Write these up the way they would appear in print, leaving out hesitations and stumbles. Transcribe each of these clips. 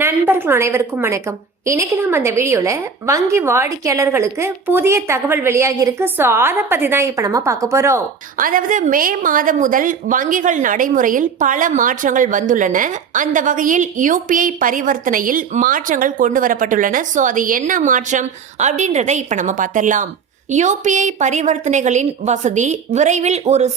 நண்பர்கள் அனைவருக்கும் வணக்கம். இன்னைக்கு நம்ம அந்த வீடியோல வங்கி வாடிக்கையாளர்களுக்கு புதிய தகவல் வெளியாகி இருக்கு. சோ அதை பத்தி தான் இப்ப நம்ம பார்க்க போறோம். அதாவது மே மாதம் முதல் வங்கிகள் நடைமுறையில் பல மாற்றங்கள் வந்துள்ளன. அந்த வகையில் யூபிஐ பரிவர்த்தனையில் மாற்றங்கள் கொண்டு வரப்பட்டுள்ளன. சோ அது என்ன மாற்றம் அப்படின்றத இப்ப நம்ம பார்த்திடலாம். யூபிஐ பரிவர்த்தனைகளின் வசதி விரைவில் ஒரு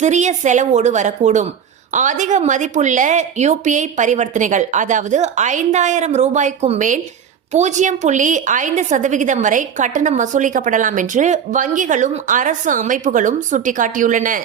சிறிய செலவோடு வரக்கூடும். அதிக மதிப்புள்ள யூபிஐ பரிவர்த்தனைகள், அதாவது 5000 ரூபாய்க்கும் மேல் 0.5% வரை கட்டணம் வசூலிக்கப்படலாம் என்று வங்கிகளும் அரசு அமைப்புகளும் சுட்டிக்காட்டியுள்ளன.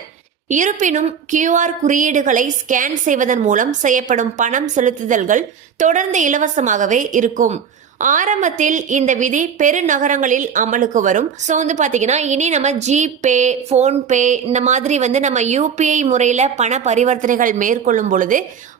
இருப்பினும் கியூஆர் குறியீடுகளை ஸ்கேன் செய்வதன் மூலம் செய்யப்படும் பணம் செலுத்துதல்கள் தொடர்ந்து இலவசமாகவே இருக்கும். ஆரம்பத்தில் இந்த விதி பெருநகரங்களில் அமலுக்கு வரும். ஸோ வந்து பாத்தீங்கன்னா இனி நம்ம ஜிபே, போன்பே இந்த மாதிரி நம்ம யூபிஐ முறையில பண பரிவர்த்தனைகள் மேற்கொள்ளும் பொழுது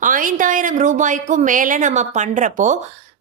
5000 ரூபாய்க்கும் மேல நம்ம பண்றப்போ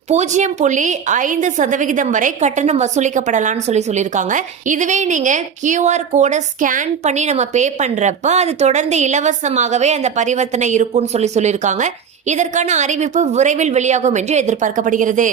0.5% வரை கட்டணம் வசூலிக்கப்படலாம்னு சொல்லியிருக்காங்க. இதுவே நீங்க கியூஆர் கோடை ஸ்கேன் பண்ணி நம்ம பே பண்றப்ப அது தொடர்ந்து இலவசமாகவே அந்த பரிவர்த்தனை இருக்கும்னு சொல்லியிருக்காங்க. இதற்கான அறிவிப்பு விரைவில் வெளியாகும் என்று எதிர்பார்க்கப்படுகிறது.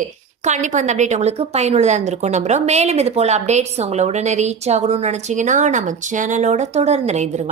கண்டிப்பா அந்த அப்டேட் உங்களுக்கு பயனுள்ளதா இருந்திருக்கும் நம்புறோம். மேலும் இது போல அப்டேட்ஸ் உங்களை உடனே ரீச் ஆகணும்னு நினைச்சீங்கன்னா நம்ம சேனலோட தொடர்ந்து இணைந்திருங்க.